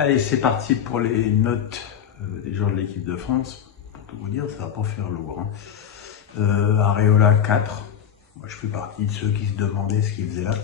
Allez, c'est parti pour les notes des joueurs de l'équipe de France. Pour tout vous dire, ça va pas faire lourd. Areola 4. Moi, je fais partie de ceux qui se demandaient ce qu'il faisait là.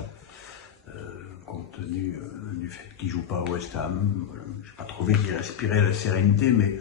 Compte tenu du fait qu'il joue pas à West Ham. Voilà. Je n'ai pas trouvé qu'il respirait la sérénité, mais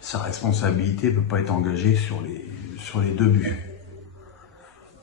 sa responsabilité ne peut pas être engagée sur les deux buts.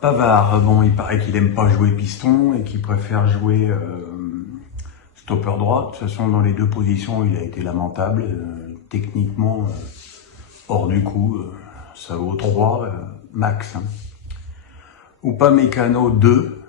Pavard, bon, il paraît qu'il aime pas jouer piston et qu'il préfère jouer stopper droit. De toute façon, dans les deux positions, il a été lamentable. Techniquement, hors du coup, ça vaut 3 max. Upamecano 2,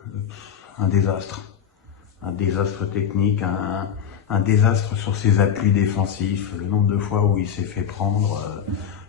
un désastre. Un désastre technique, un désastre sur ses appuis défensifs. Le nombre de fois où il s'est fait prendre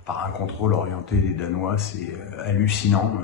par un contrôle orienté des Danois, c'est hallucinant.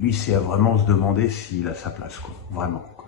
Lui, c'est à vraiment se demander s'il a sa place, quoi. Vraiment, quoi.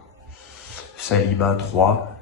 Saliba 3,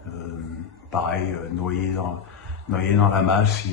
pareil, noyé dans la masse,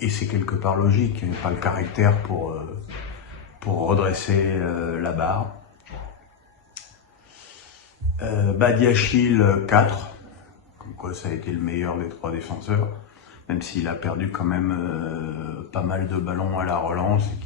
et c'est quelque part logique, il n'a pas le caractère pour redresser la barre. Badiachil 4, comme quoi ça a été le meilleur des 3 défenseurs, même s'il a perdu quand même pas mal de ballons à la relance et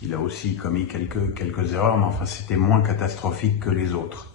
qu'il a aussi commis quelques erreurs, mais enfin c'était moins catastrophique que les autres.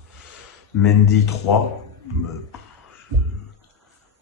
Mendy 3,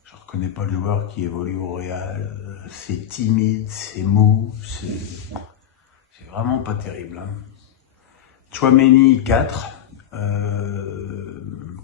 je reconnais pas le joueur qui évolue au Real, c'est timide, c'est mou, c'est vraiment pas terrible. Tchouaméni 4,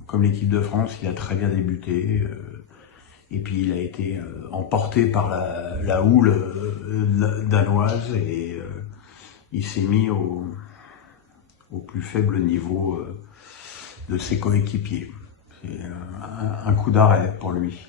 comme l'équipe de France, il a très bien débuté, et puis il a été emporté par la houle danoise, et il s'est mis au plus faible niveau de ses coéquipiers. C'est un coup d'arrêt pour lui.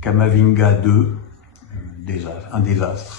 Kamavinga 2, un désastre.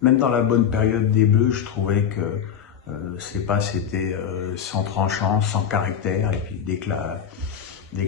Même dans la bonne période des Bleus, je trouvais que c'était sans tranchant, sans caractère, et puis dès que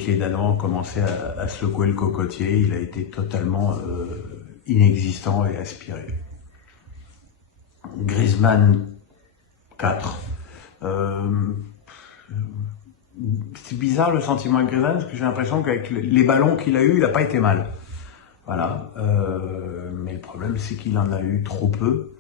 les Danois ont commencé à secouer le cocotier, il a été totalement inexistant et aspiré. Griezmann 4. C'est bizarre le sentiment avec Griezmann, parce que j'ai l'impression qu'avec les ballons qu'il a eu, il n'a pas été mal. Voilà. Mais le problème, c'est qu'il en a eu trop peu.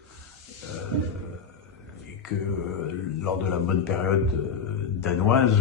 Et que lors de la bonne période danoise,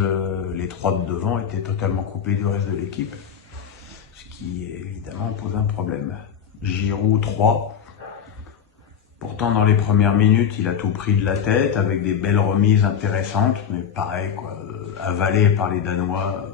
les 3 de devant étaient totalement coupés du reste de l'équipe. Ce qui, évidemment, pose un problème. Giroud 3. Pourtant, dans les premières minutes, il a tout pris de la tête, avec des belles remises intéressantes, mais pareil, quoi, avalé par les Danois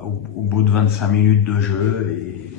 au bout de 25 minutes de jeu, et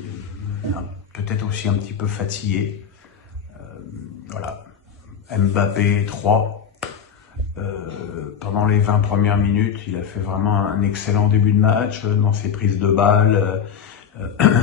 peut-être aussi un petit peu fatigué. Voilà. Mbappé 3. Pendant les 20 premières minutes, il a fait vraiment un excellent début de match, dans ses prises de balles,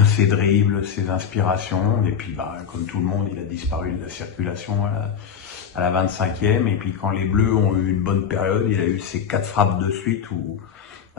ses dribbles, ses inspirations, et puis comme tout le monde, il a disparu de la circulation à la 25e, et puis quand les Bleus ont eu une bonne période, il a eu ses 4 frappes de suite où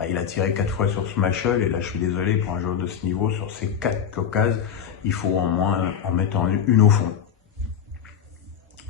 il a tiré 4 fois sur Schmeichel, et là je suis désolé, pour un joueur de ce niveau, sur ces 4 occasions, il faut au moins en mettre une au fond.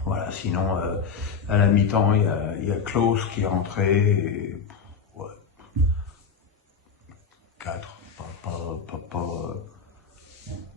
Voilà, sinon à la mi-temps, il y a Klose qui est rentré, et, ouais, 4.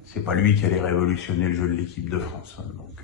C'est pas lui qui allait révolutionner le jeu de l'équipe de France, hein, donc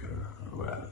voilà,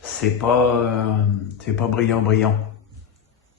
c'est pas brillant,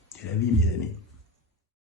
c'est la vie, mes amis.